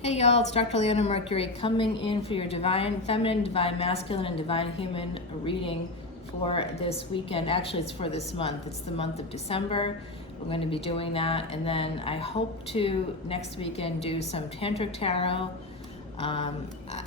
Hey y'all, it's Dr. Leona Mercury coming in for your Divine Feminine, Divine Masculine, and Divine Human reading for this weekend. Actually, it's for this month. It's the month of December. We're going to be doing that. And then I hope to next weekend do some Tantric Tarot.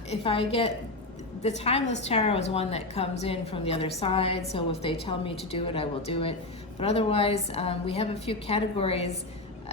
If I get the Timeless Tarot is one that comes in from the other side. So if they tell me to do it, I will do it. But otherwise, we have a few categories,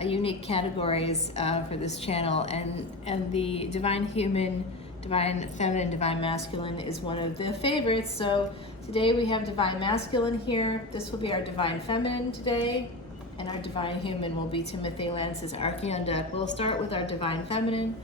unique categories for this channel, and the Divine Human, Divine Feminine, Divine Masculine is one of the favorites. So today we have Divine Masculine here. This will be our Divine Feminine today, and our Divine Human will be Timothy Lance's Archeon deck. We'll start with our Divine Feminine.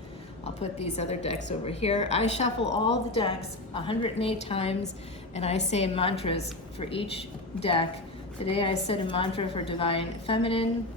I'll put these other decks over here. I shuffle all the decks 108 times, and I say mantras for each deck. Today I said a mantra for Divine Feminine,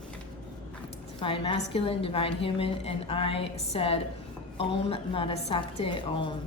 Divine Masculine, Divine Human, and I said Om Manasakte Om.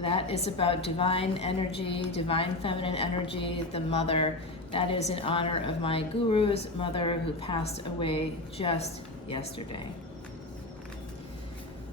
That is about divine energy, divine feminine energy, the mother. That is in honor of my guru's mother who passed away just yesterday.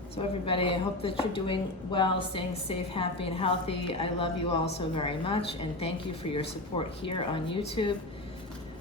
So everybody, I hope that you're doing well, staying safe, happy, and healthy. I love you all so very much, and thank you for your support here on YouTube.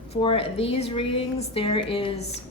For these readings, there is,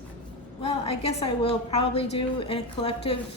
well, I guess I will probably do a collective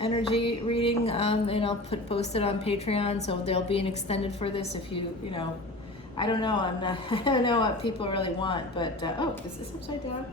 energy reading, and I'll post it on Patreon, so there'll be an extended for this if you know, I don't know, I don't know what people really want, but, oh, is this upside down?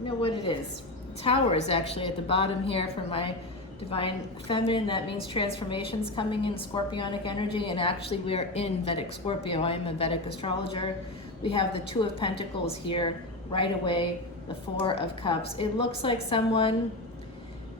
I know what it is. Tower is actually at the bottom here for my Divine Feminine. That means transformations coming in, Scorpionic energy, and actually we're in Vedic Scorpio. I'm a Vedic astrologer. We have the Two of Pentacles here right away, the Four of Cups. It looks like someone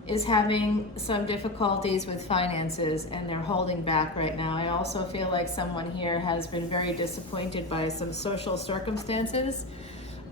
is having some difficulties with finances and they're holding back right now. I also feel like someone here has been very disappointed by some social circumstances.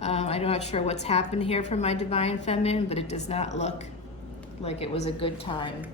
I'm not sure what's happened here for my Divine Feminine, but it does not look like it was a good time.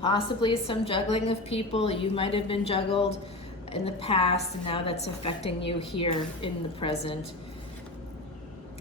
Possibly some juggling of people. You might have been juggled in the past, and now that's affecting you here in the present.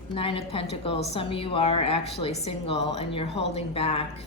Nine of Pentacles. Some of you are actually single and you're holding back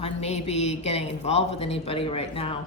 on maybe getting involved with anybody right now.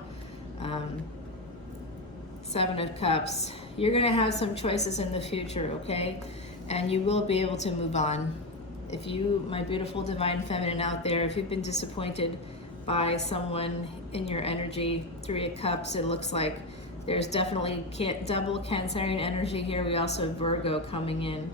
Seven of Cups. You're going to have some choices in the future, okay? And you will be able to move on. If you, my beautiful Divine Feminine out there, if you've been disappointed by someone in your energy, Three of Cups, it looks like there's definitely double Cancerian energy here. We also have Virgo coming in.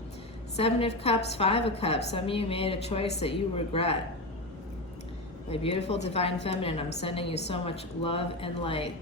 Seven of Cups, Five of Cups. Some of you made a choice that you regret. My beautiful Divine Feminine, I'm sending you so much love and light.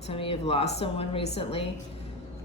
Some of you have lost someone recently,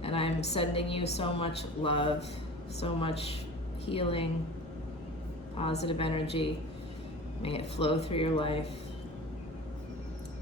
and I'm sending you so much love, so much healing, positive energy. May it flow through your life.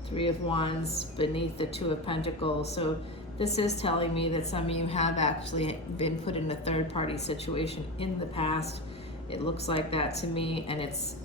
Three of Wands beneath the Two of Pentacles. So this is telling me that some of you have actually been put in a third-party situation in the past. It looks like that to me, and it's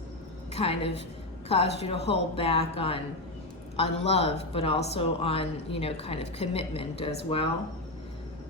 kind of caused you to hold back on love, but also on, you know, kind of commitment as well.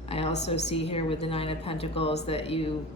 I also see here with the Nine of Pentacles that you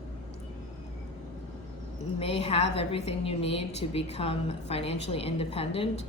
may have everything you need to become financially independent,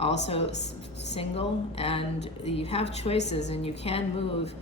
also single, and you have choices and you can move,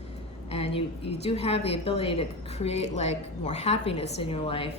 and you do have the ability to create like more happiness in your life,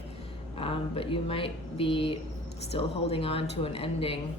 but you might be still holding on to an ending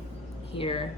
here.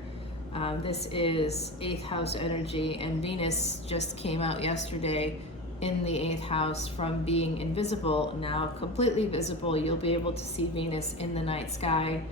This is 8th house energy, and Venus just came out yesterday in the 8th house from being invisible, now completely visible. You'll be able to see Venus in the night sky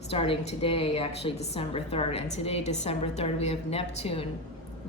starting today, actually December 3rd. And today, December 3rd, we have Neptune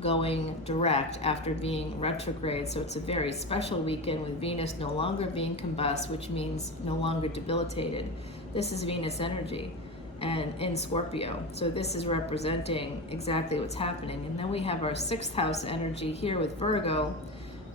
going direct after being retrograde. So it's a very special weekend with Venus no longer being combust, which means no longer debilitated. This is Venus energy and in Scorpio. So this is representing exactly what's happening. And then we have our 6th house energy here with Virgo.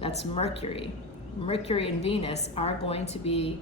That's Mercury. Mercury and Venus are going to be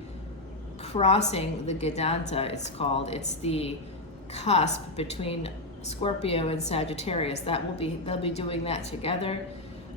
crossing the Gadanta, it's called. It's the cusp between Scorpio and Sagittarius. They'll be doing that together,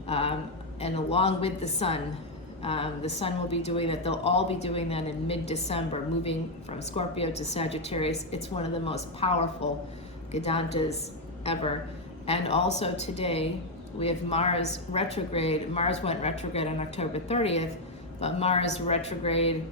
and along with the sun The sun will be doing that. They'll all be doing that in mid-December, moving from Scorpio to Sagittarius. It's one of the most powerful Gadantas ever. And also today, we have Mars retrograde. Mars went retrograde on October 30th, but Mars retrograde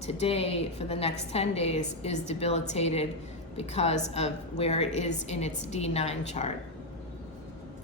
today for the next 10 days is debilitated because of where it is in its D9 chart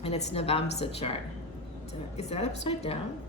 and its Navamsa chart. Is that upside down?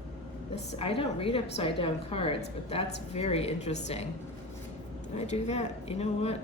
I don't read upside down cards, but that's very interesting. Did I do that? You know what?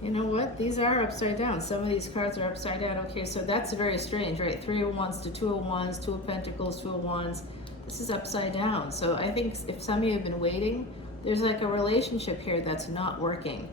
You know what? These are upside down. Some of these cards are upside down. Okay, so that's very strange, right? 3 of Wands to 2 of Wands, 2 of Pentacles, 2 of Wands. This is upside down. So I think if some of you have been waiting, there's like a relationship here that's not working.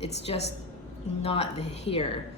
It's just not here.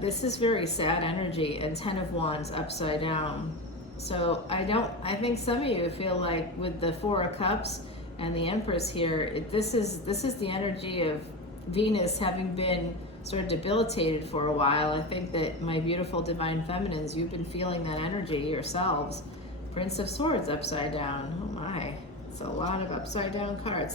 This is very sad energy, and 10 of Wands upside down. So I think some of you feel like with the 4 of Cups and the Empress here, this is the energy of Venus having been sort of debilitated for a while. I think that my beautiful divine feminines, you've been feeling that energy yourselves. Prince of Swords upside down. Oh my, it's a lot of upside down cards,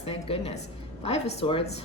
thank goodness. 5 of Swords,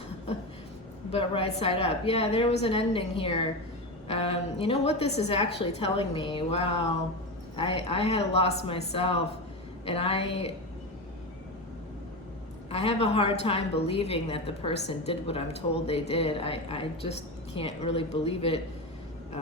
but right side up. Yeah, there was an ending here. You know what this is actually telling me? Wow, I had lost myself, and I have a hard time believing that the person did what I'm told they did. I just can't really believe it,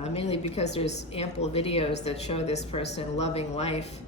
mainly because there's ample videos that show this person loving life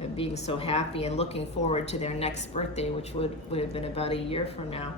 and being so happy and looking forward to their next birthday, which would have been about a year from now.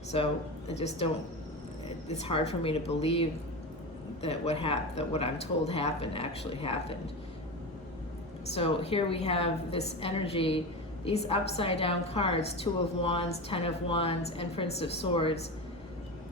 So I just don't, it's hard for me to believe that what I'm told happened actually happened. So here we have this energy, these upside down cards, 2 of Wands, 10 of Wands, and Prince of Swords.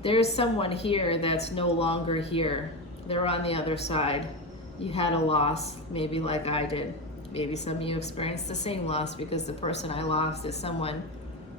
There's someone here that's no longer here. They're on the other side. You had a loss, maybe like I did. Maybe some of you experienced the same loss, because the person I lost is someone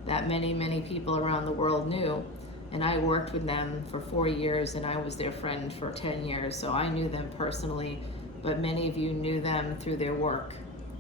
that many, many people around the world knew. And I worked with them for 4 years, and I was their friend for 10 years. So I knew them personally, but many of you knew them through their work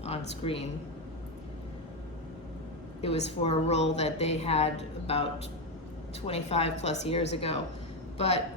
on screen. It was for a role that they had about 25 plus years ago, but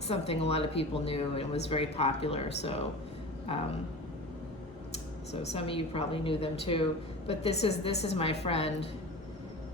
something a lot of people knew, and it was very popular. So so some of you probably knew them too. But this is my friend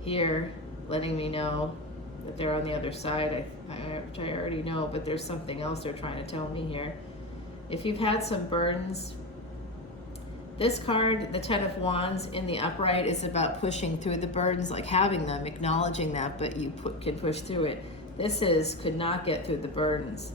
here letting me know that they're on the other side, which I already know, but there's something else they're trying to tell me here. If you've had some burdens, this card, the 10 of Wands in the upright, is about pushing through the burdens, like having them, acknowledging that, but you can push through it. This could not get through the burdens,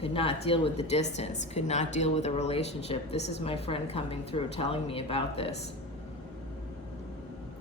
could not deal with the distance, could not deal with a relationship. This is my friend coming through telling me about this.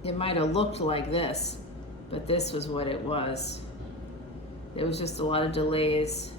It might have looked like this, but this was what it was. There was just a lot of delays.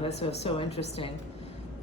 That's what's so interesting.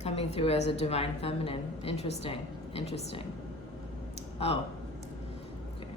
Coming through as a divine feminine. Interesting. Oh, okay.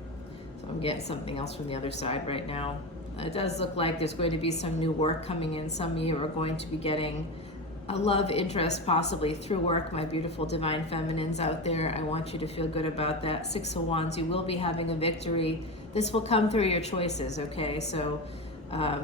So I'm getting something else from the other side right now. It does look like there's going to be some new work coming in. Some of you are going to be getting a love interest, possibly through work. My beautiful divine feminines out there, I want you to feel good about that. 6 of Wands, you will be having a victory. This will come through your choices, okay? So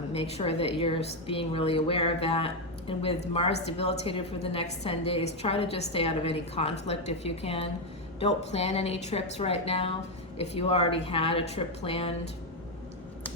make sure that you're being really aware of that. And with Mars debilitated for the next 10 days, try to just stay out of any conflict if you can. Don't plan any trips right now. If you already had a trip planned,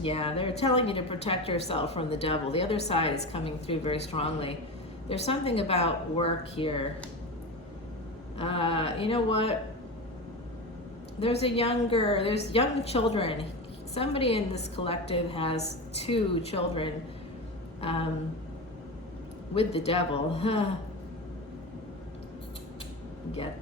yeah, they're telling you to protect yourself from the devil. The other side is coming through very strongly. There's something about work here. You know what? There's young children. Somebody in this collective has 2 children with the devil.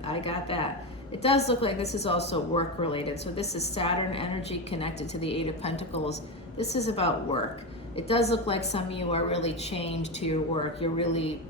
I got that. It does look like this is also work related. So this is Saturn energy connected to the 8 of Pentacles. This is about work. It does look like some of you are really chained to your work. You're really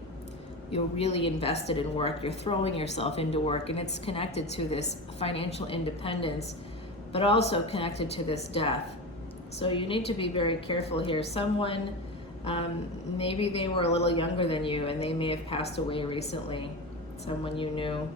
invested in work. You're throwing yourself into work, and it's connected to this financial independence, but also connected to this death. So you need to be very careful here. Someone, maybe they were a little younger than you, and they may have passed away recently. Someone you knew.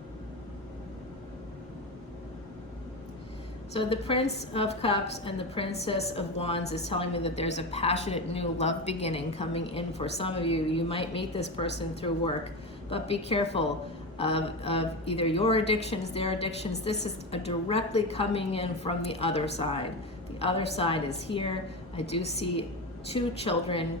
So the Prince of Cups and the Princess of Wands is telling me that there's a passionate new love beginning coming in for some of you. You might meet this person through work, but be careful of either your addictions, their addictions. This is directly coming in from the other side. The other side is here. I do see 2 children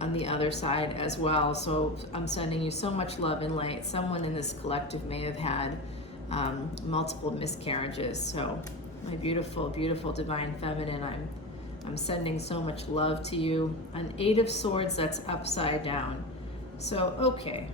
on the other side as well. So I'm sending you so much love and light. Someone in this collective may have had multiple miscarriages. So my beautiful, beautiful divine feminine, I'm sending so much love to you. An 8 of Swords that's upside down. So okay.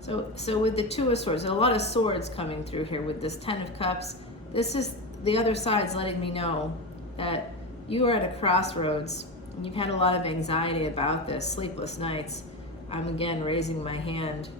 So with the 2 of Swords, there's a lot of swords coming through here with this 10 of Cups. This is the other side's letting me know that you are at a crossroads. You've had a lot of anxiety about this, sleepless nights. I'm again raising my hand.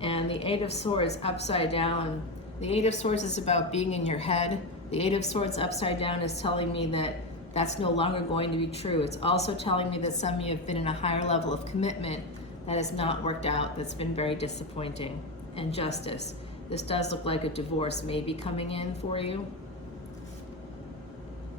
And the 8 of Swords upside down. The 8 of Swords is about being in your head. The 8 of Swords upside down is telling me that that's no longer going to be true. It's also telling me that some of you have been in a higher level of commitment that has not worked out, that's been very disappointing. And Justice. This does look like a divorce may be coming in for you.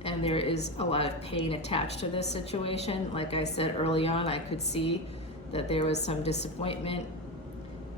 And there is a lot of pain attached to this situation. Like I said early on, I could see that there was some disappointment.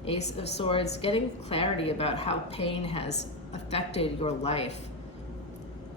Ace of Swords, getting clarity about how pain has affected your life.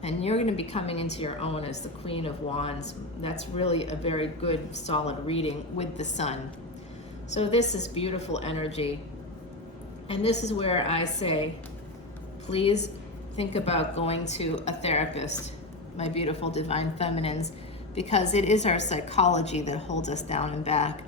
And you're going to be coming into your own as the Queen of Wands. That's really a very good, solid reading with the Sun. So this is beautiful energy. And this is where I say, please think about going to a therapist, my beautiful divine feminines, because it is our psychology that holds us down and back.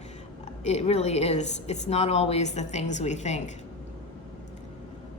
It really is. It's not always the things we think.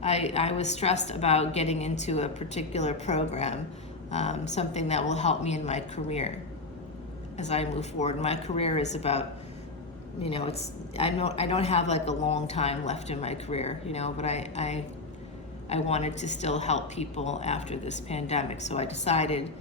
I was stressed about getting into a particular program, something that will help me in my career as I move forward. My career is about, you know, I don't have like a long time left in my career, you know, but I wanted to still help people after this pandemic, so I decided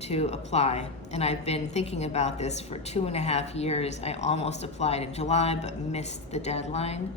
to apply. And I've been thinking about this for 2.5 years. I almost applied in July, but missed the deadline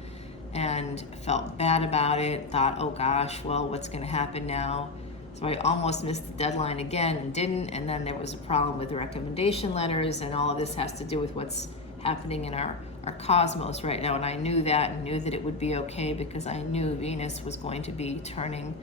and felt bad about it. Thought, oh gosh, well, what's going to happen now? So I almost missed the deadline again and didn't. And then there was a problem with the recommendation letters, and all of this has to do with what's happening in our cosmos right now. And I knew that, and knew that it would be okay, because I knew Venus was going to be turning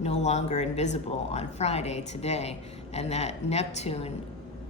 no longer invisible on Friday, today, and that Neptune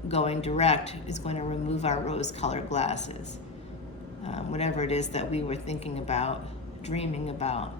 going direct is going to remove our rose-colored glasses. Whatever it is that we were thinking about, dreaming about,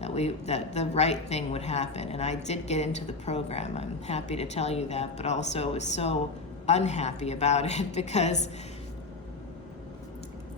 that the right thing would happen. And I did get into the program. I'm happy to tell you that, but also was so unhappy about it because,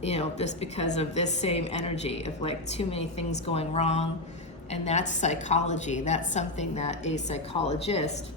you know, just because of this same energy of like too many things going wrong. And that's psychology. That's something that a psychologist,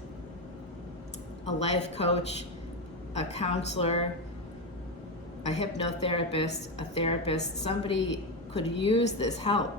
a life coach, a counselor, a hypnotherapist, a therapist, somebody could use this help.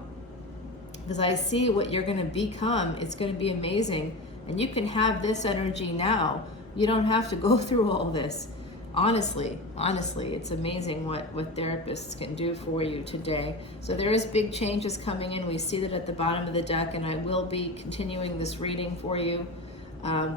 Because I see what you're going to become. It's going to be amazing. And you can have this energy now. You don't have to go through all this. Honestly, it's amazing what therapists can do for you today. So there is big changes coming in. We see that at the bottom of the deck, and I will be continuing this reading for you.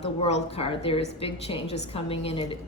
The World card, there is big changes coming in. It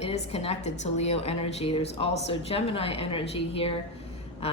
is connected to Leo energy. There's also Gemini energy here,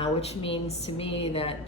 which means to me that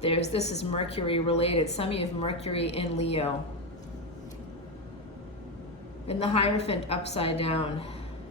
this is Mercury related. Some of you have Mercury in Leo. In the Hierophant upside down.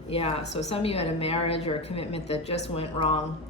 Yeah, so some of you had a marriage or a commitment that just went wrong,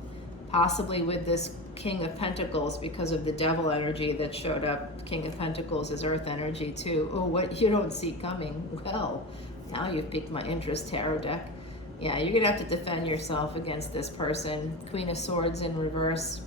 possibly with this King of Pentacles because of the Devil energy that showed up. King of Pentacles is Earth energy too. Oh, what you don't see coming. Well, now you've piqued my interest, tarot deck. Yeah, you're gonna have to defend yourself against this person. Queen of Swords in reverse.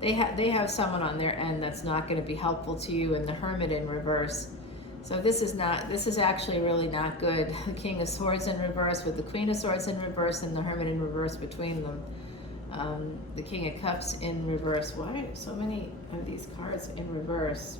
They have someone on their end that's not going to be helpful to you, and the Hermit in reverse. So this is actually really not good. The King of Swords in reverse with the Queen of Swords in reverse and the Hermit in reverse between them. The King of Cups in reverse. Why are so many of these cards in reverse?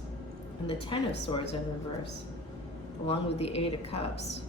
And the Ten of Swords in reverse, along with the Eight of Cups.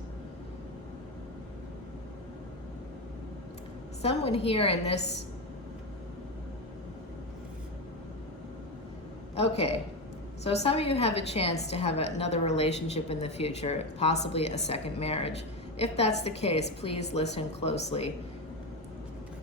Someone here in this, okay, So some of you have a chance to have another relationship in the future, possibly a second marriage. If that's the case, please listen closely.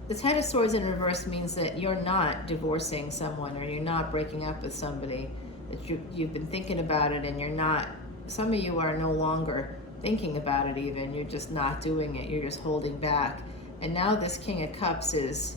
The Ten of Swords in reverse means that you're not divorcing someone, or you're not breaking up with somebody, that you've been thinking about it, and you're not, some of you are no longer thinking about it even, you're just not doing it, you're just holding back. And now this King of Cups is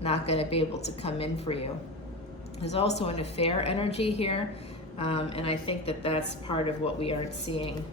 not going to be able to come in for you. There's also an affair energy here, and I think that that's part of what we are seeing.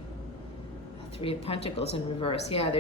Three of Pentacles in reverse. Yeah,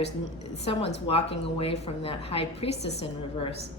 someone's walking away from that High Priestess in reverse.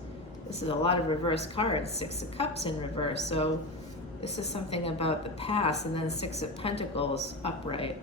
This is a lot of reverse cards. Six of Cups in reverse. So this is something about the past, and then Six of Pentacles upright.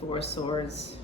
Four of Swords.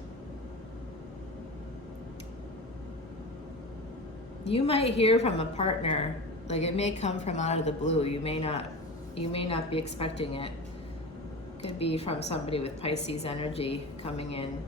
You might hear from a partner, like it may come from out of the blue. You may not be expecting it. Could be from somebody with Pisces energy coming in.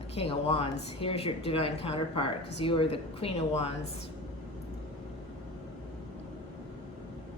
A King of Wands. Here's your divine counterpart, because you are the Queen of Wands.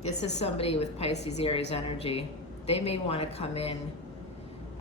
This is somebody with Pisces, Aries energy. They may want to come in.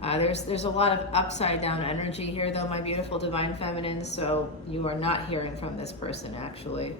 There's a lot of upside down energy here, though, my beautiful divine feminine, so you are not hearing from this person, actually.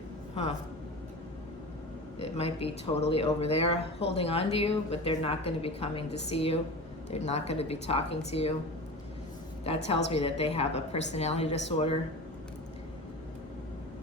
It might be totally over there holding on to you, but they're not going to be coming to see you. They're not going to be talking to you. That tells me that they have a personality disorder.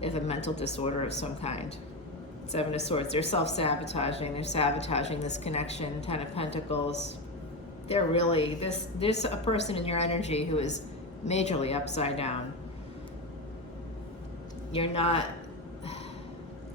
They have a mental disorder of some kind. Seven of Swords. They're self-sabotaging. They're sabotaging this connection. Ten of Pentacles. They're really, there's a person in your energy who is majorly upside down. You're not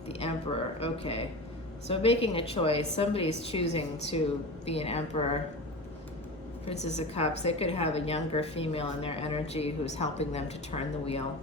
the Emperor. Okay. So making a choice. Somebody's choosing to be an Emperor. Princess of Cups. They could have a younger female in their energy who's helping them to turn the wheel.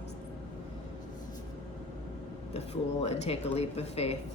The Fool, and take a leap of faith.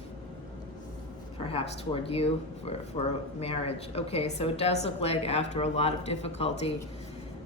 Perhaps toward you for marriage. Okay, so it does look like after a lot of difficulty,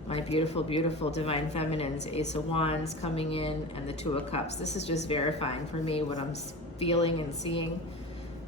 my beautiful, beautiful divine feminines, Ace of Wands coming in, and the Two of Cups. This is just verifying for me what I'm feeling and seeing.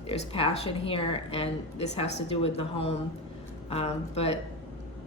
There's passion here, and this has to do with the home, but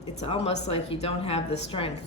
it's almost like you don't have the strength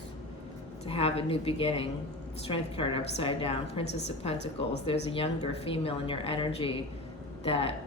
to have a new beginning. Strength card upside down. Princess of Pentacles. There's a younger female in your energy that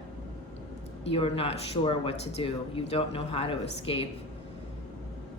you're not sure what to do. You don't know how to escape.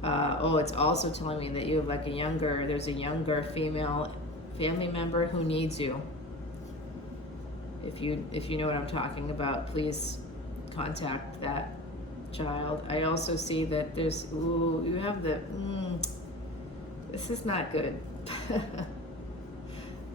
It's also telling me that you have there's a younger female family member who needs you. If you know what I'm talking about, please contact that child. I also see that there's, you have this is not good.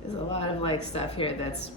There's a lot of stuff here that's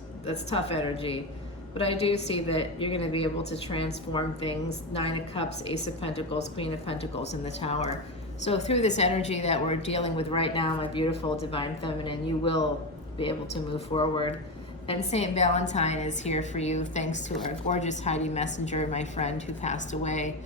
tough energy. But I do see that you're going to be able to transform things. Nine of Cups, Ace of Pentacles, Queen of Pentacles in the Tower. So through this energy that we're dealing with right now, my beautiful divine feminine, you will be able to move forward. And Saint Valentine is here for you, thanks to our gorgeous Heidi Messenger, my friend who passed away.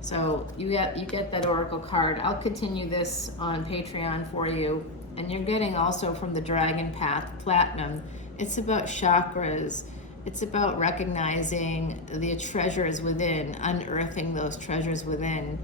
So you get that oracle card. I'll continue this on Patreon for you. And you're getting also from the Dragon Path Platinum. It's about chakras. It's about recognizing the treasures within, unearthing those treasures within,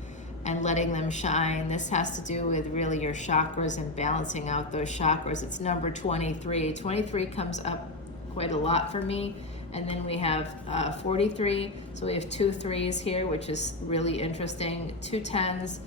and letting them shine. This has to do with really your chakras and balancing out those chakras. It's number 23. 23 comes up quite a lot for me. And then we have 43. So we have 2 3s here, which is really interesting. 2 10s,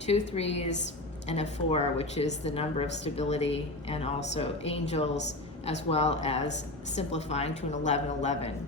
2 3s, and a 4, which is the number of stability, and also angels, as well as simplifying to an 1111.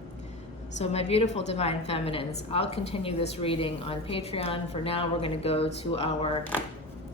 So my beautiful divine feminines, I'll continue this reading on Patreon. For now, we're going to go to our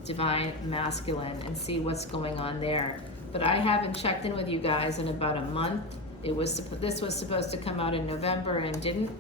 divine masculine and see what's going on there. But I haven't checked in with you guys in about a month. This was supposed to come out in November and didn't,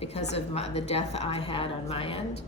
because of the death I had on my end.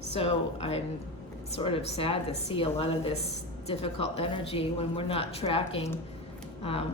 So I'm sort of sad to see a lot of this difficult energy when we're not tracking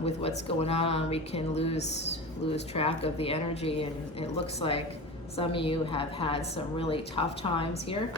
with what's going on. We can lose track of the energy, and it looks like some of you have had some really tough times here,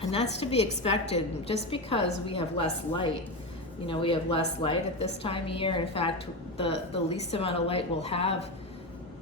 and that's to be expected just because we have less light. We have less light at this time of year. In fact, the least amount of light we'll have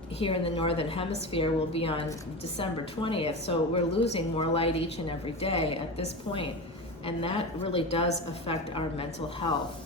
here in the Northern Hemisphere will be on December 20th. So we're losing more light each and every day at this point, and that really does affect our mental health.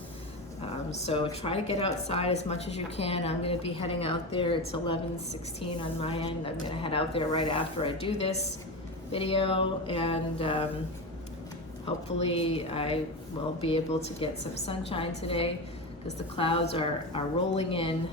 So try to get outside as much as you can. I'm going to be heading out there. It's 11:16 on my end. I'm going to head out there right after I do this video, and hopefully I will be able to get some sunshine today, because the clouds are rolling in.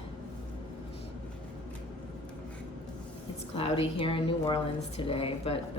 It's cloudy here in New Orleans today, but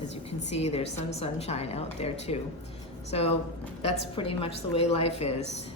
as you can see, there's some sunshine out there too. So that's pretty much the way life is.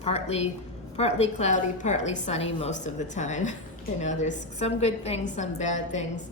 Partly cloudy, partly sunny most of the time. You know, there's some good things, some bad things,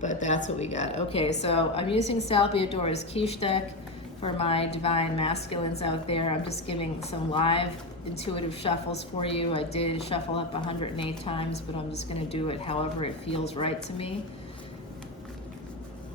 but that's what we got. Okay, so I'm using Salviadora's quiche deck for my divine masculines out there. I'm just giving some live intuitive shuffles for you. I did shuffle up 108 times, but I'm just going to do it however it feels right to me,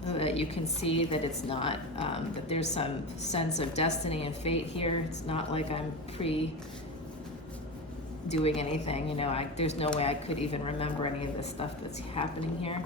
so that you can see that it's not, that there's some sense of destiny and fate here. It's not like I'm doing anything, you know. There's no way I could even remember any of this stuff that's happening here.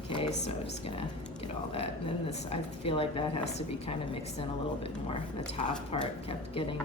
Okay, so I'm just gonna get all that, and then this, I feel like that has to be kind of mixed in a little bit more. The top part kept getting,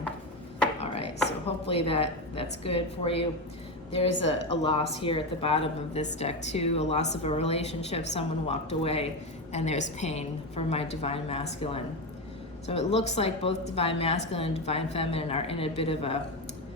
all right, so hopefully that's good for you. There's a loss here at the bottom of this deck too, a loss of a relationship, someone walked away, and there's pain for my divine masculine. So it looks like both divine masculine and divine feminine are in a bit of a,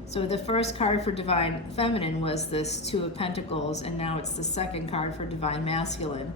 so the first card for divine feminine was this Two of Pentacles, and now it's the second card for divine masculine.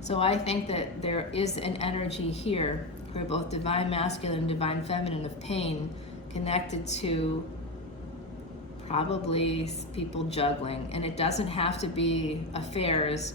So I think that there is an energy here for both divine masculine and divine feminine of pain connected to probably people juggling, and it doesn't have to be affairs,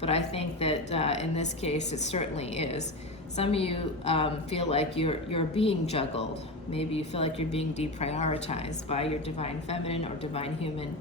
but I think that in this case it certainly is. Some of you feel like you're being juggled. Maybe you feel like you're being deprioritized by your divine feminine or divine human.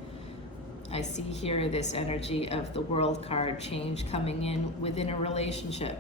I see here this energy of the World card, change coming in within a relationship,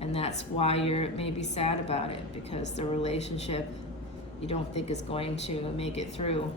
and that's why you're maybe sad about it, because the relationship you don't think is going to make it through.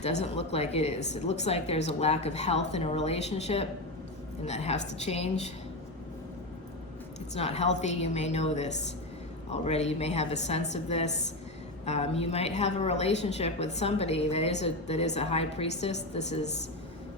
Doesn't look like it is. It looks like there's a lack of health in a relationship, and that has to change. It's not healthy. You may know this already. You may have a sense of this. You might have a relationship with somebody that is a high priestess. This is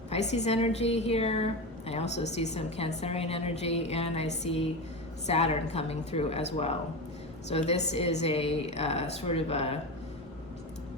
Pisces energy here. I also see some Cancerian energy, and I see Saturn coming through as well. So this is a sort of a,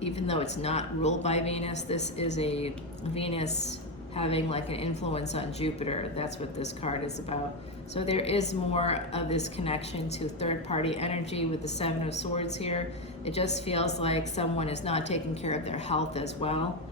even though it's not ruled by Venus, this is a Venus having like an influence on Jupiter. That's what this card is about. So there is more of this connection to third-party energy with the Seven of Swords here. It just feels like someone is not taking care of their health as well.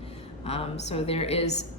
So there is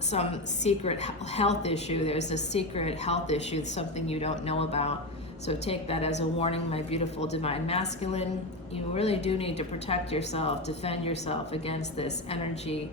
some secret health issue. There's a secret health issue, something you don't know about. So take that as a warning, my beautiful divine masculine. You really do need to protect yourself, defend yourself against this energy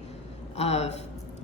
of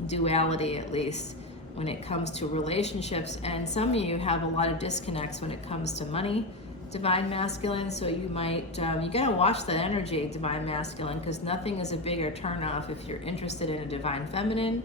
duality, at least when it comes to relationships. And some of you have a lot of disconnects when it comes to money, divine masculine. So you might, you gotta watch that energy, divine masculine, because nothing is a bigger turnoff if you're interested in a divine feminine.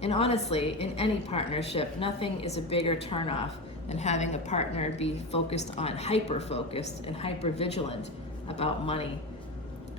And honestly, in any partnership, nothing is a bigger turnoff than having a partner be focused on, hyper-focused and hyper-vigilant about money.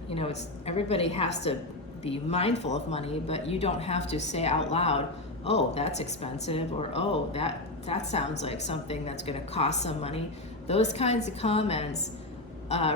You know, everybody has to be mindful of money, but you don't have to say out loud, oh, that's expensive, or oh, that sounds like something that's going to cost some money. Those kinds of comments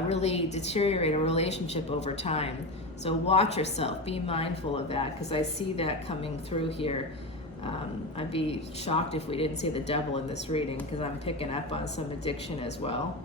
really deteriorate a relationship over time. So watch yourself, be mindful of that, because I see that coming through here. I'd be shocked if we didn't see the devil in this reading, because I'm picking up on some addiction as well.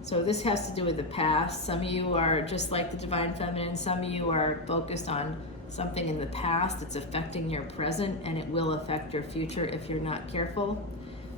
So this has to do with the past. Some of you are just like the divine feminine. Some of you are focused on something in the past that's affecting your present, and it will affect your future if you're not careful.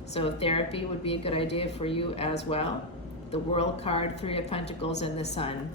So therapy would be a good idea for you as well. The World card, Three of Pentacles, and the Sun.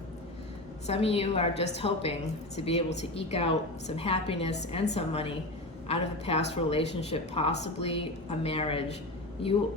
Some of you are just hoping to be able to eke out some happiness and some money out of a past relationship, possibly a marriage.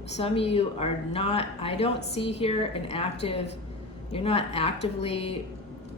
Some of you are not, I don't see here an active, you're not actively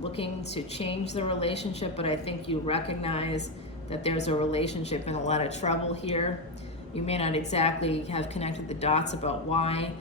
looking to change the relationship, but I think you recognize that there's a relationship in a lot of trouble here. You may not exactly have connected the dots about why,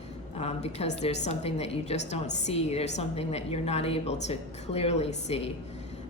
because there's something that you just don't see. There's something that you're not able to clearly see.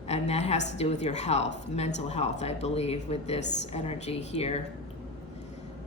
And that has to do with your health, mental health, I believe, with this energy here.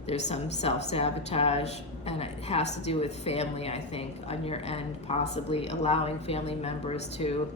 There's some self-sabotage, and it has to do with family, I think, on your end, possibly allowing family members to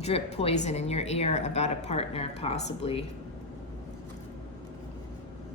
drip poison in your ear about a partner, possibly.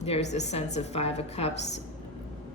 There's a sense of Five of Cups,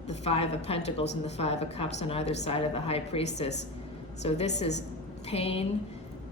the Five of Pentacles and the Five of Cups on either side of the High Priestess. So this is pain,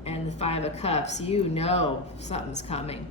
and the Five of Cups, you know something's coming.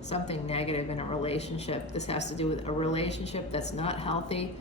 Something negative in a relationship. This has to do with a relationship that's not healthy.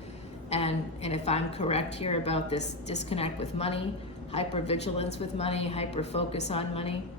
And if I'm correct here about this disconnect with money, hypervigilance with money, hyper-focus on money,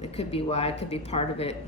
it could be why, it could be part of it.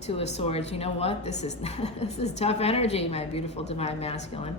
Two of Swords, you know what? This is this is tough energy, my beautiful divine masculine.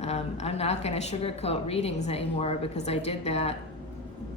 I'm not going to sugarcoat readings anymore because I did that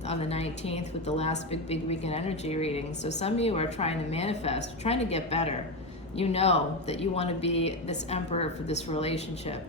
on the 19th with the last big weekend energy reading. So some of you are trying to manifest, trying to get better. You know that you want to be this emperor for this relationship.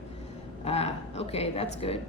Okay, that's good.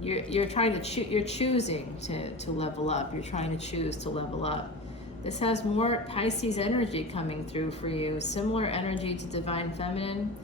You're trying to you're choosing to level up. You're trying to choose to level up. This has more Pisces energy coming through for you, similar energy to Divine Feminine.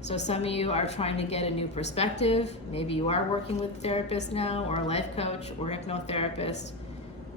So some of you are trying to get a new perspective. Maybe you are working with a therapist now, or a life coach, or hypnotherapist.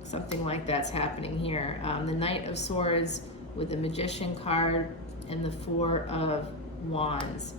Something like that's happening here. The Knight of Swords with the Magician card and the Four of Wands.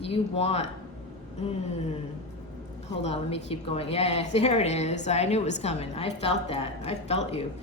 You want, hold on, let me keep going. Yeah, there it is. I knew it was coming. I felt that. I felt you.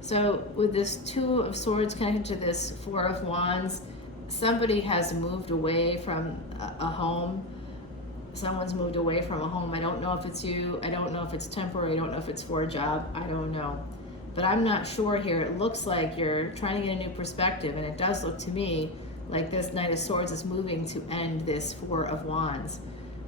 So with this Two of Swords connected to this Four of Wands, somebody has moved away from a home. Someone's moved away from a home. I don't know if it's you. I don't know if it's temporary. I don't know if it's for a job. I don't know. But I'm not sure here. It looks like you're trying to get a new perspective, and it does look to me like this Knight of Swords is moving to end this Four of Wands.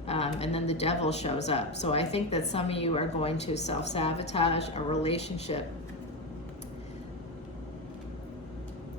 And then the Devil shows up. So I think that some of you are going to self-sabotage a relationship.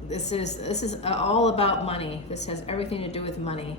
This is all about money. This has everything to do with money.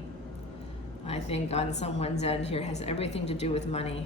I think on someone's end here has everything to do with money.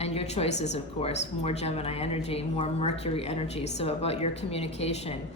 And your choices, of course, more Gemini energy, more Mercury energy. So about your communication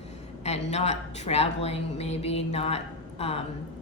and not traveling, maybe not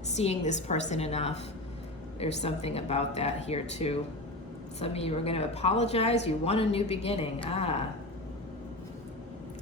seeing this person enough. There's something about that here too. Some of you are going to apologize. You want a new beginning.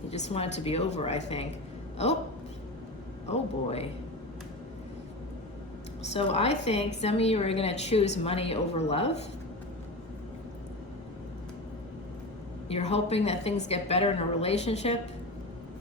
You just want it to be over, I think. Oh boy. So I think some of you are going to choose money over love. You're hoping that things get better in a relationship,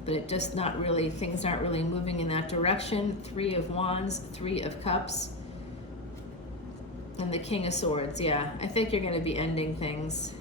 but it just not really, things aren't really moving in that direction. Three of Wands, Three of Cups, and the King of Swords. Yeah, I think you're going to be ending things.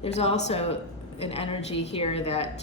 There's also an energy here that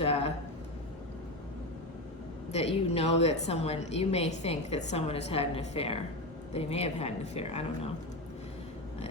that you know that someone, you may think that someone has had an affair. They may have had an affair. I don't know.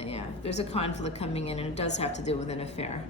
Yeah, there's a conflict coming in, and it does have to do with an affair.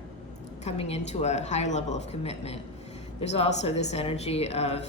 Coming into a higher level of commitment. There's also this energy of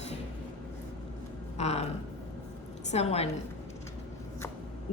someone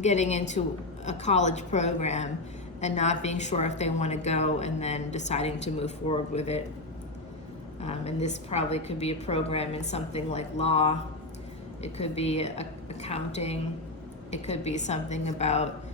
getting into a college program and not being sure if they want to go, and then deciding to move forward with it. And this probably could be a program in something like law. It could be accounting. It could be something about,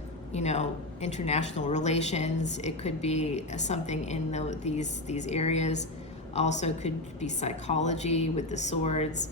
international relations. It could be something in these areas. Also could be psychology with the swords,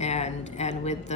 and with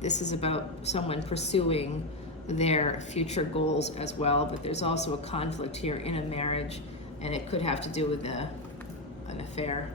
this is about someone pursuing their future goals as well. But there's also a conflict here in a marriage, and it could have to do with an affair.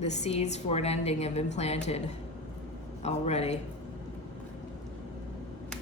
The seeds for an ending have been planted already.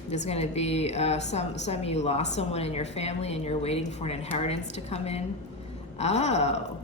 There's going to be some of you lost someone in your family and you're waiting for an inheritance to come in. Oh,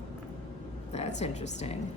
that's interesting.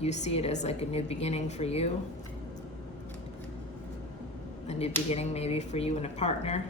you see it as like a new beginning for you. A new beginning maybe for you and a partner.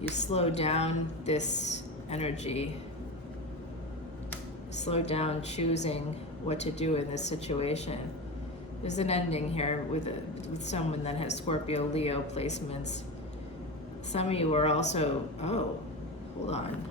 You slow down this energy. Slow down choosing what to do in this situation. There's an ending here with someone that has Scorpio, Leo placements. Some of you are also, oh, hold on.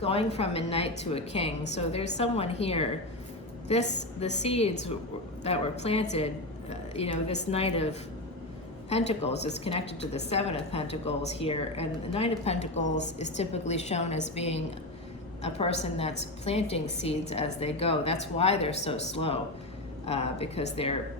Going from a knight to a king. So there's someone here. The seeds that were planted, this Knight of Pentacles is connected to the Seven of Pentacles here, and the Knight of Pentacles is typically shown as being a person that's planting seeds as they go. That's why they're so slow, because they're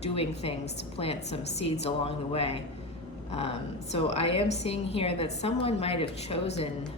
doing things to plant some seeds along the way. So I am seeing here that someone might have chosen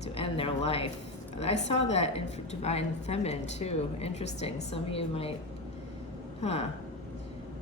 to end their life. I saw that in Divine Feminine too. Interesting. Some of you might,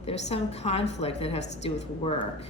there's some conflict that has to do with work.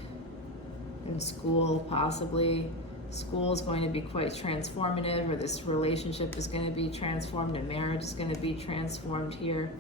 In school, possibly. School is going to be quite transformative, or this relationship is going to be transformed, and marriage is going to be transformed here.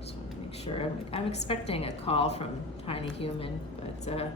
Just want to make sure. I'm expecting a call from Tiny Human, but I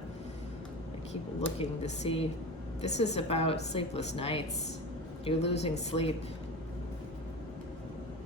keep looking to see. This is about sleepless nights. You're losing sleep.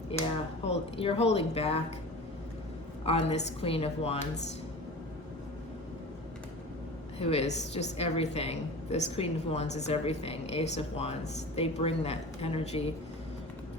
Yeah, you're holding back on this Queen of Wands, who is just everything. This Queen of Wands is everything. Ace of Wands. They bring that energy.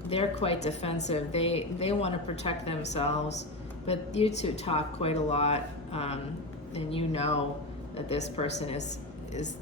They're quite defensive. They want to protect themselves, but you two talk quite a lot, and you know that this person is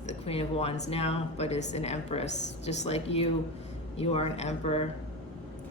the Queen of Wands now, but is an Empress, just like you are an Emperor.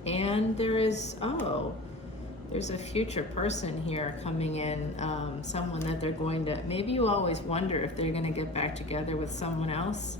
And there's a future person here coming in, someone that they're going to, maybe you always wonder if they're going to get back together with someone else.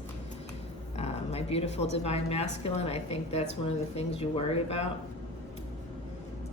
My beautiful Divine Masculine, I think that's one of the things you worry about.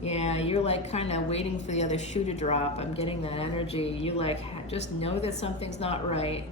Yeah, you're like kind of waiting for the other shoe to drop. I'm getting that energy. You like just know that something's not right.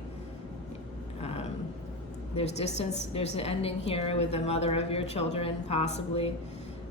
There's distance. There's an ending here with the mother of your children, possibly.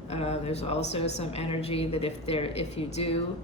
There's also some energy that if you do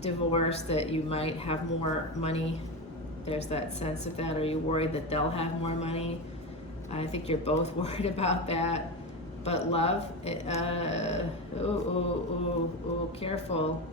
divorce, that you might have more money. There's that sense of that. Are you worried that they'll have more money? I think you're both worried about that. But love, careful.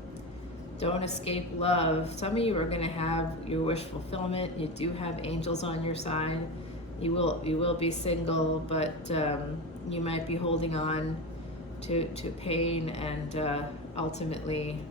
Don't escape love. Some of you are going to have your wish fulfillment. You do have angels on your side. You will be single, but you might be holding on to pain, and ultimately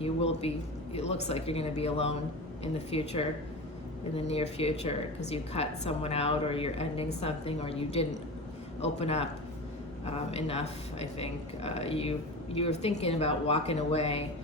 you will be, it looks like you're going to be alone in the future, in the near future, because you cut someone out, or you're ending something, or you didn't open up enough. I think you're thinking about walking away,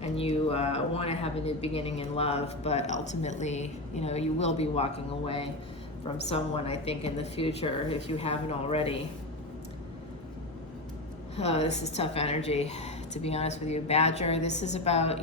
and you want to have a new beginning in love, but ultimately, you will be walking away from someone, I think, in the future, if you haven't already. This is tough energy, to be honest with you. Badger, this is about,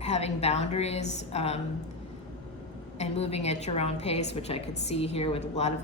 having boundaries and moving at your own pace, which I could see here with a lot of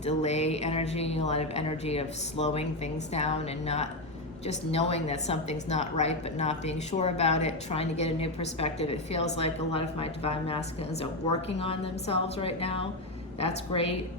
delay energy, a lot of energy of slowing things down, and not just knowing that something's not right, but not being sure about it, trying to get a new perspective. It feels like a lot of my Divine Masculines are working on themselves right now. That's great.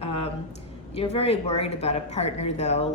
You're very worried about a partner, though,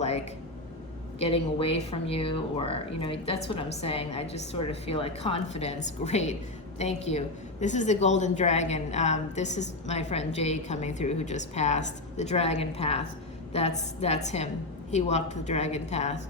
getting away from you, or, that's what I'm saying. I just sort of feel like confidence. Great. Thank you. This is the Golden Dragon. This is my friend Jay coming through, who just passed the Dragon Path. That's him. He walked the Dragon Path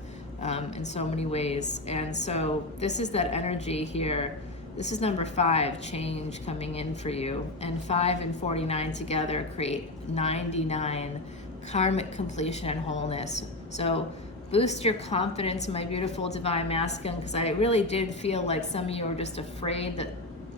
in so many ways. And so this is that energy here. This is number 5, change coming in for you. And 5 and 49 together create 99, karmic completion and wholeness. So boost your confidence, my beautiful Divine Masculine, because I really did feel like some of you are just afraid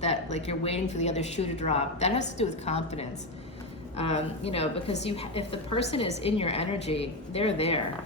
that you're waiting for the other shoe to drop. That has to do with confidence. Because if the person is in your energy, they're there.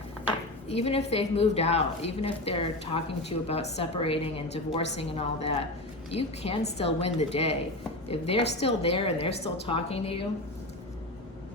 Even if they've moved out, even if they're talking to you about separating and divorcing and all that, you can still win the day. If they're still there and they're still talking to you,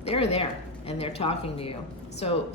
they're there and they're talking to you. So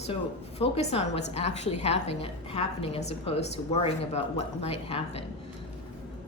focus on what's actually happening as opposed to worrying about what might happen.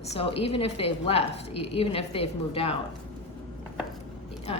So even if they've left, even if they've moved out,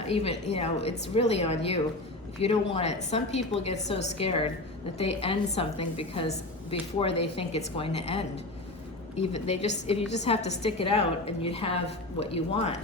it's really on you. If you don't want it, some people get so scared that they end something because before they think it's going to end. If you just have to stick it out and you have what you want,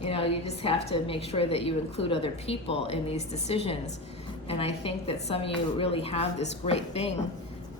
you just have to make sure that you include other people in these decisions. And I think that some of you really have this great thing,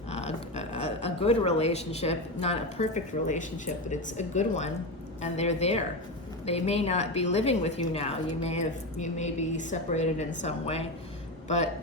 a good relationship, not a perfect relationship, but it's a good one, and they're there. They may not be living with you now. You may be separated in some way, but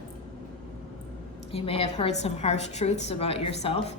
you may have heard some harsh truths about yourself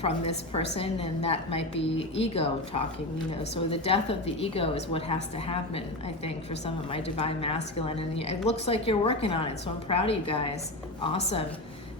from this person, and that might be ego talking, So the death of the ego is what has to happen, I think, for some of my divine masculine, and it looks like you're working on it, so I'm proud of you guys. Awesome.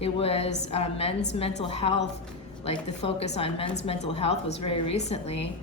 It was men's mental health, like the focus on men's mental health was very recently,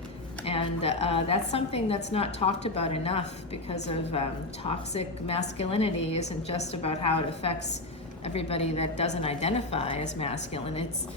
and that's something that's not talked about enough because of toxic masculinity isn't just about how it affects everybody that doesn't identify as masculine. It's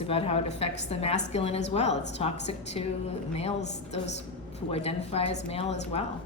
about how it affects the masculine as well. It's toxic to males, those who identify as male as well.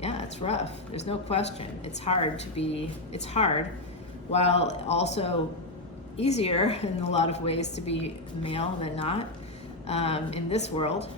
Yeah, it's rough. There's no question. It's hard, while also easier in a lot of ways to be male than not. In this world,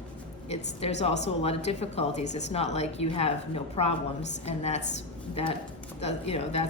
there's also a lot of difficulties. It's not like you have no problems, and that's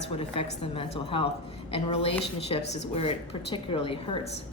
what affects the mental health. And relationships is where it particularly hurts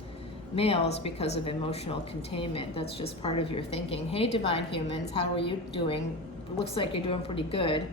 males because of emotional containment. That's just part of your thinking. Hey, divine humans, how are you doing? It looks like you're doing pretty good.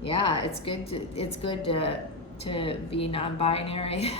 Yeah, it's good to be non-binary.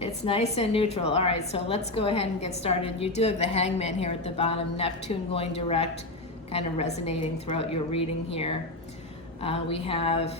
It's nice and neutral. All right, so let's go ahead and get started. You do have the Hangman here at the bottom, Neptune going direct, kind of resonating throughout your reading here. We have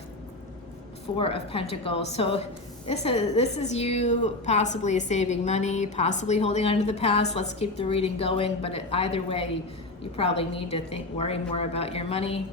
Four of Pentacles. So this is you possibly saving money, possibly holding on to the past. Let's keep the reading going, but either way, you probably need to worry more about your money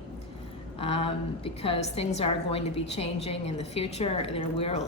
because things are going to be changing in the future.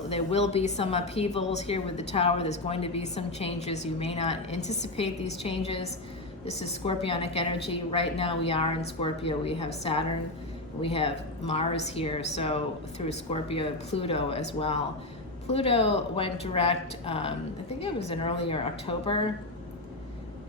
There will be some upheavals here with the Tower. There's going to be some changes. You may not anticipate these changes. This is Scorpionic energy. Right now we are in Scorpio. We have Saturn. We have Mars here, so through Scorpio, Pluto as well. Pluto went direct, I think it was in earlier October,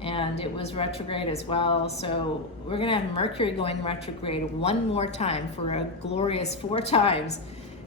and it was retrograde as well. So we're going to have Mercury going retrograde one more time for a glorious 4 times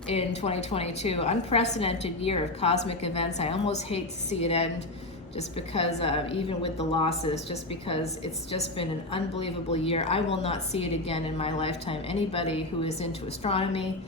in 2022. Unprecedented year of cosmic events. I almost hate to see it end just because, even with the losses, just because it's just been an unbelievable year. I will not see it again in my lifetime. Anybody who is into astronomy,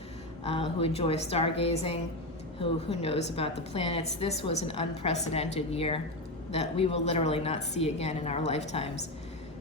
who enjoys stargazing, who knows about the planets, this was an unprecedented year that we will literally not see again in our lifetimes.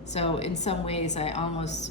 So in some ways, I almost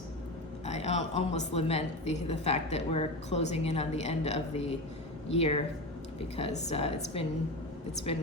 lament the fact that we're closing in on the end of the year, because it's been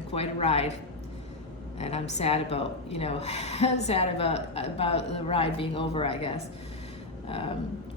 quite a ride, and I'm sad about about the ride being over, I guess.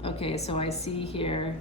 Okay, so I see here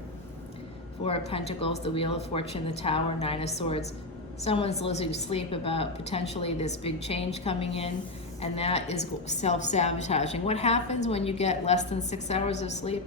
Four of Pentacles, the Wheel of Fortune, the Tower, Nine of Swords. Someone's losing sleep about potentially this big change coming in, and that is self-sabotaging. What happens when you get less than 6 hours of sleep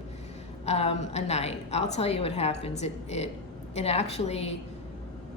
a night? I'll tell you what happens. It actually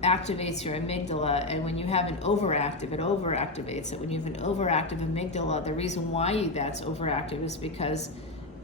activates your amygdala, and when you have an overactive, it overactivates it. When you have an overactive amygdala, the reason why that's overactive is because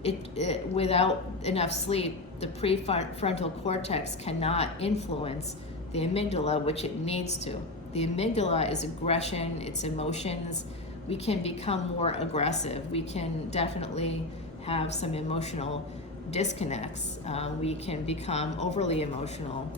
it without enough sleep, the prefrontal cortex cannot influence the amygdala, which it needs to. The amygdala is aggression, it's emotions. We can become more aggressive. We can definitely have some emotional disconnects. We can become overly emotional,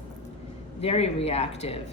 very reactive,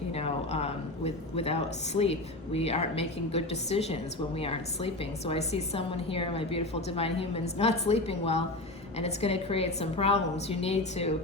without sleep. We aren't making good decisions when we aren't sleeping. So I see someone here, my beautiful divine humans, not sleeping well, and it's going to create some problems. You need to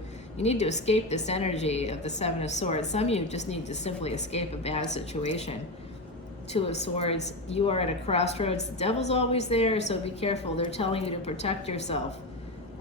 escape this energy of the Seven of Swords. Some of you just need to simply escape a bad situation. Two of Swords, you are at a crossroads. The devil's always there, so be careful. They're telling you to protect yourself.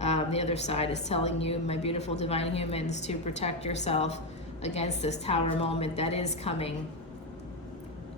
The other side is telling you, my beautiful divine humans, to protect yourself against this Tower moment that is coming.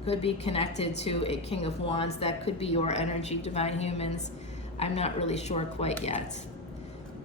Could be connected to a King of Wands. That could be your energy, divine humans. I'm not really sure quite yet.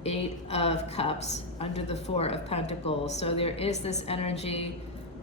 8 of Cups under the 4 of Pentacles. So there is this energy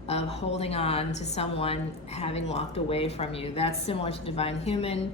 of holding on to someone having walked away from you. That's similar to divine human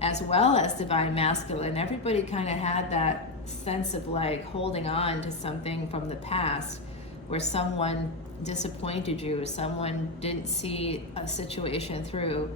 as well as divine masculine. Everybody kind of had that sense of like holding on to something from the past where someone disappointed you, someone didn't see a situation through.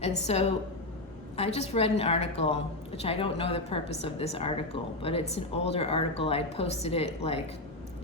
And so I just read an article, which I don't know the purpose of this article, but it's an older article. I posted it like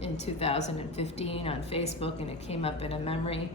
in 2015 on Facebook, and it came up in a memory,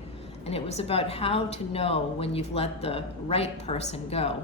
and it was about how to know when you've let the right person go.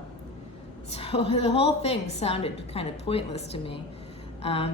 So the whole thing sounded kind of pointless to me,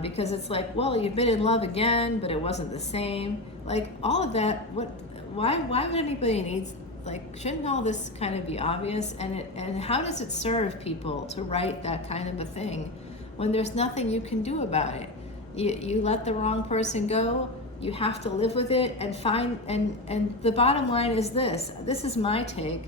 because it's like, well, you've been in love again, but it wasn't the same. Like all of that, why would anybody need, like, shouldn't all this kind of be obvious? And how does it serve people to write that kind of a thing when there's nothing you can do about it? You let the wrong person go, you have to live with it and find, and the bottom line is this is my take,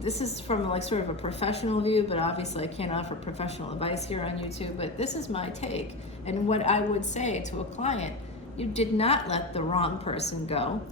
this is from like sort of a professional view, but obviously I can't offer professional advice here on YouTube, but this is my take. And what I would say to a client, you did not let the wrong person go.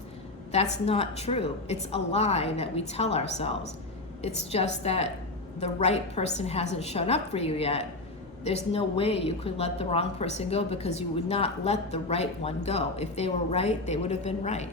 That's not true. It's a lie that we tell ourselves. It's just that the right person hasn't shown up for you yet. There's no way you could let the wrong person go because you would not let the right one go. If they were right, they would have been right.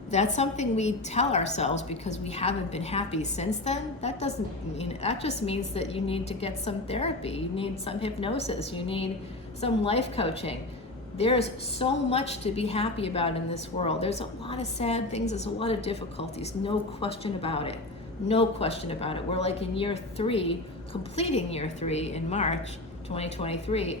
That's something we tell ourselves because we haven't been happy since then. That just means that you need to get some therapy. You need some hypnosis. You need some life coaching. There's so much to be happy about in this world. There's a lot of sad things. There's a lot of difficulties. No question about it. No question about it. We're like in year 3, completing year 3 in March 2023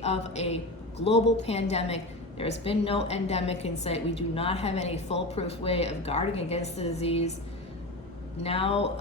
of a global pandemic. There has been no endemic in sight. We do not have any foolproof way of guarding against the disease. Now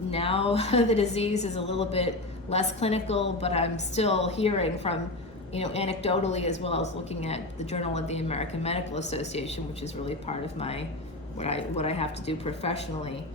the disease is a little bit less clinical, but I'm still hearing from, anecdotally, as well as looking at the Journal of the American Medical Association, which is really part of my what I have to do professionally,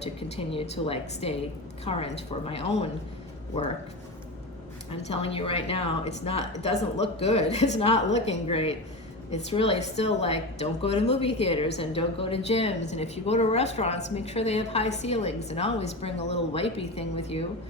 to continue to stay current for my own work. I'm telling you right now, it doesn't look good. It's not looking great. It's really still don't go to movie theaters and don't go to gyms. And if you go to restaurants, make sure they have high ceilings and always bring a little wipey thing with you.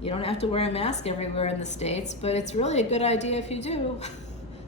You don't have to wear a mask everywhere in the States, but it's really a good idea if you do,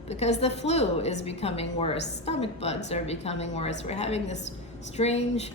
because the flu is becoming worse. Stomach bugs are becoming worse. We're having this strange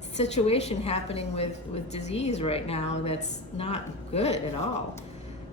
situation happening with disease right now that's not good at all.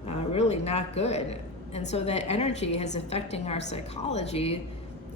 Really not good. And so that energy is affecting our psychology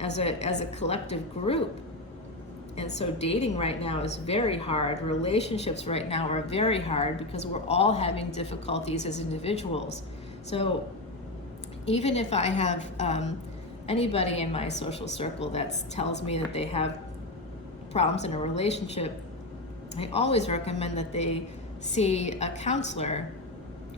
as a collective group. And so dating right now is very hard. Relationships right now are very hard because we're all having difficulties as individuals. So even if I have anybody in my social circle that tells me that they have problems in a relationship, I always recommend that they see a counselor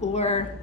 or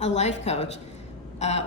a life coach,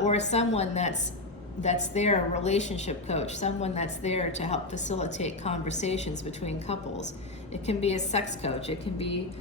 or someone that's their relationship coach, someone that's there to help facilitate conversations between couples. It can be a sex coach, it can be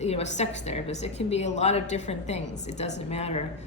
a sex therapist, it can be a lot of different things. It doesn't matter.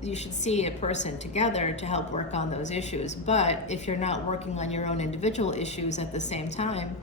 You should see a person together to help work on those issues. But if you're not working on your own individual issues at the same time,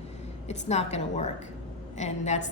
it's not going to work. And that's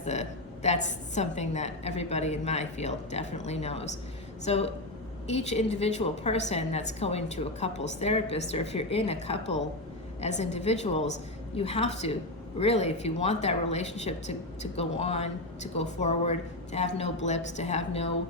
something that everybody in my field definitely knows. So each individual person that's going to a couples therapist, or if you're in a couple as individuals, you have to really, if you want that relationship to go on, to go forward, to have no blips, to have no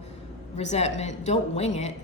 resentment, don't wing it.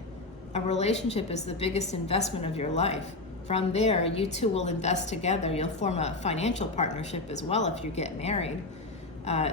A relationship is the biggest investment of your life. From there, you two will invest together. You'll form a financial partnership as well if you get married.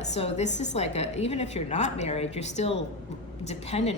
So this is even if you're not married, you're still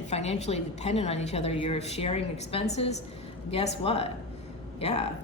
financially dependent on each other. You're sharing expenses. Guess what? Yeah,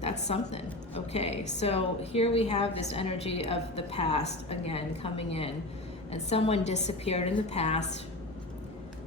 That's something. Okay, so here we have this energy of the past again coming in, and someone disappeared in the past.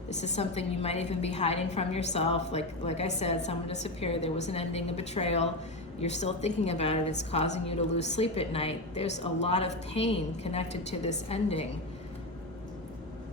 This is something you might even be hiding from yourself. Like I said, someone disappeared. There was an ending, a betrayal. You're still thinking about it. It's causing you to lose sleep at night. There's a lot of pain connected to this ending.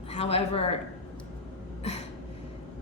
However,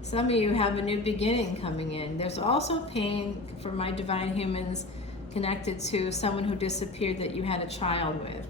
some of you have a new beginning coming in. There's also pain for my divine humans connected to someone who disappeared that you had a child with.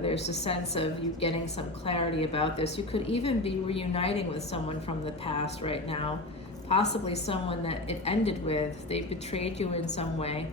There's a sense of you getting some clarity about this. You could even be reuniting with someone from the past right now, possibly someone that it ended with. They betrayed you in some way.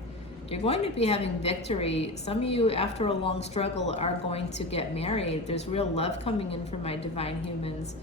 You're going to be having victory. Some of you, after a long struggle, are going to get married. There's real love coming in from my divine humans.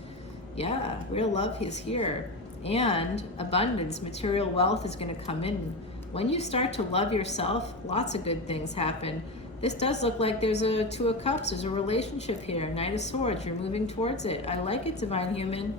Yeah, real love is here. And abundance, material wealth is going to come in. When you start to love yourself, lots of good things happen. This does look like there's a Two of Cups. There's a relationship here. Knight of Swords. You're moving towards it. I like it, divine human.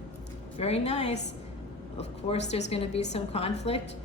Very nice. Of course, there's going to be some conflict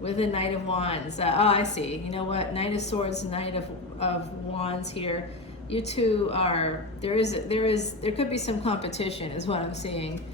with the Knight of Wands. I see. You know what? Knight of Swords, Knight of Wands here. You two are, there could be some competition is what I'm seeing.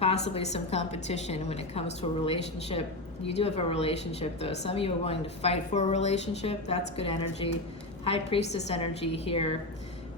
Possibly some competition when it comes to a relationship. You do have a relationship though. Some of you are wanting to fight for a relationship. That's good energy. High Priestess energy here.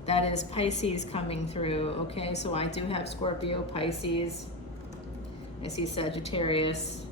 That is Pisces coming through. Okay, so I do have Scorpio, Pisces. I see Sagittarius.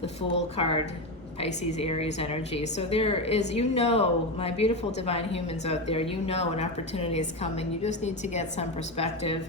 The Fool card. Pisces, Aries energy. So there is, my beautiful divine humans out there, an opportunity is coming. You just need to get some perspective.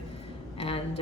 And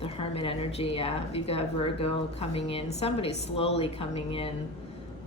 the Hermit energy, you've got Virgo coming in. Somebody slowly coming in.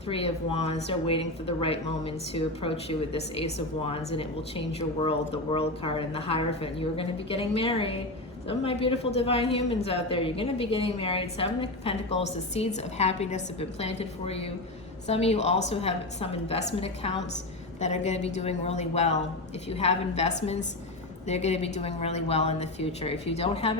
Three of Wands. They're waiting for the right moment to approach you with this Ace of Wands, and it will change your world. The World card and the Hierophant. You're going to be getting married. Some of my beautiful divine humans out there, you're going to be getting married. Seven of Pentacles, the seeds of happiness have been planted for you. Some of you also have some investment accounts that are going to be doing really well. If you have investments, they're going to be doing really well in the future. If you don't have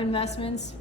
investments,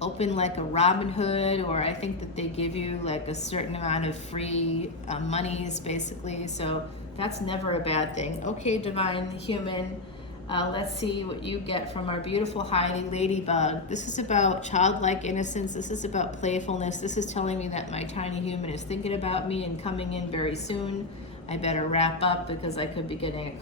open like a Robinhood, or I think that they give you like a certain amount of free monies basically. So that's never a bad thing. Okay, divine human. Let's see what you get from our beautiful Heidi Ladybug. This is about childlike innocence. This is about playfulness. This is telling me that my tiny human is thinking about me and coming in very soon. I better wrap up because I could be getting a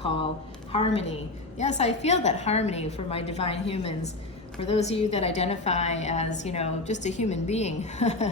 call. Harmony. Yes, I feel that harmony for my divine humans. For those of you that identify as, just a human being,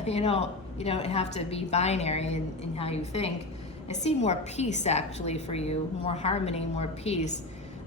you don't have to be binary in how you think. I see more peace actually for you, more harmony, more peace.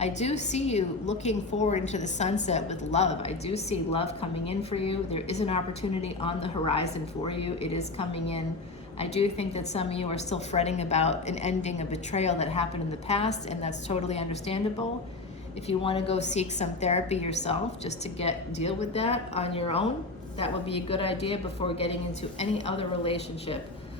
I do see you looking forward into the sunset with love. I do see love coming in for you. There is an opportunity on the horizon for you. It is coming in. I do think that some of you are still fretting about an ending, a betrayal that happened in the past, and that's totally understandable. If you want to go seek some therapy yourself just to deal with that on your own, that would be a good idea before getting into any other relationship.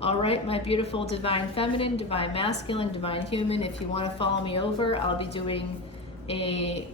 All right, my beautiful divine feminine, divine masculine, divine human, if you want to follow me over, I'll be doing a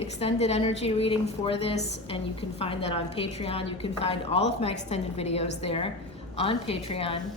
extended energy reading for this, and you can find that on Patreon. You can find all of my extended videos there on Patreon,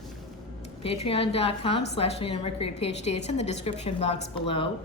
patreon.com/leonamercuryphd. It's in the description box below.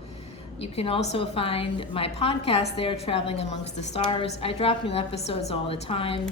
You can also find my podcast there, Traveling Amongst the Stars. I drop new episodes all the time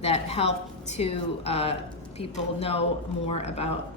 that help to people know more about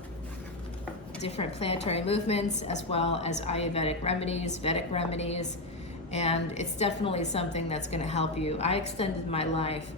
different planetary movements, as well as Ayurvedic remedies, Vedic remedies, and it's definitely something that's going to help you. I extended my life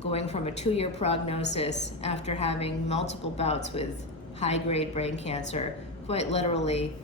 going from a 2-year prognosis after having multiple bouts with high-grade brain cancer. Quite literally,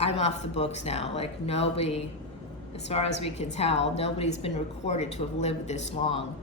I'm off the books now. Like nobody, as far as we can tell, nobody's been recorded to have lived this long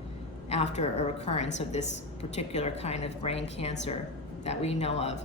after a recurrence of this particular kind of brain cancer that we know of.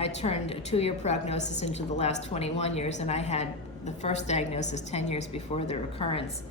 I turned a 2-year prognosis into the last 21 years, and I had the first diagnosis 10 years before the recurrence.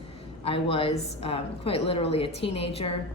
I was quite literally a teenager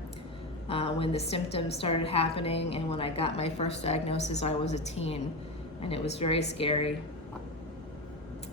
when the symptoms started happening, and when I got my first diagnosis, I was a teen, and it was very scary,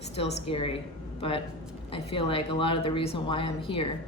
still scary, but I feel like a lot of the reason why I'm here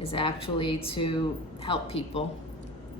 is actually to help people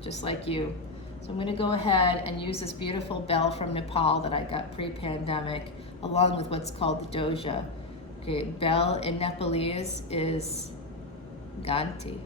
just like you. So I'm going to go ahead and use this beautiful bell from Nepal that I got pre-pandemic, along with what's called the doja. Okay, bell in Nepalese is Ganti.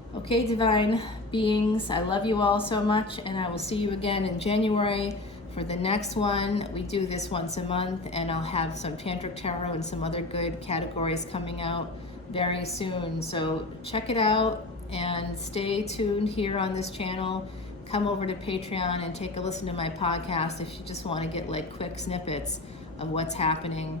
Okay, divine beings, I love you all so much, and I will see you again in January for the next one. We do this once a month, and I'll have some Tantric Tarot and some other good categories coming out very soon. So check it out and stay tuned here on this channel. Come over to Patreon and take a listen to my podcast if you just want to get like quick snippets of what's happening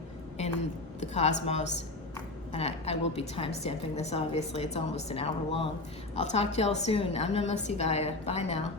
in the cosmos. And I will be time-stamping this, obviously. It's almost an hour long. I'll talk to y'all soon. I'm Namah Shivaya. Bye now.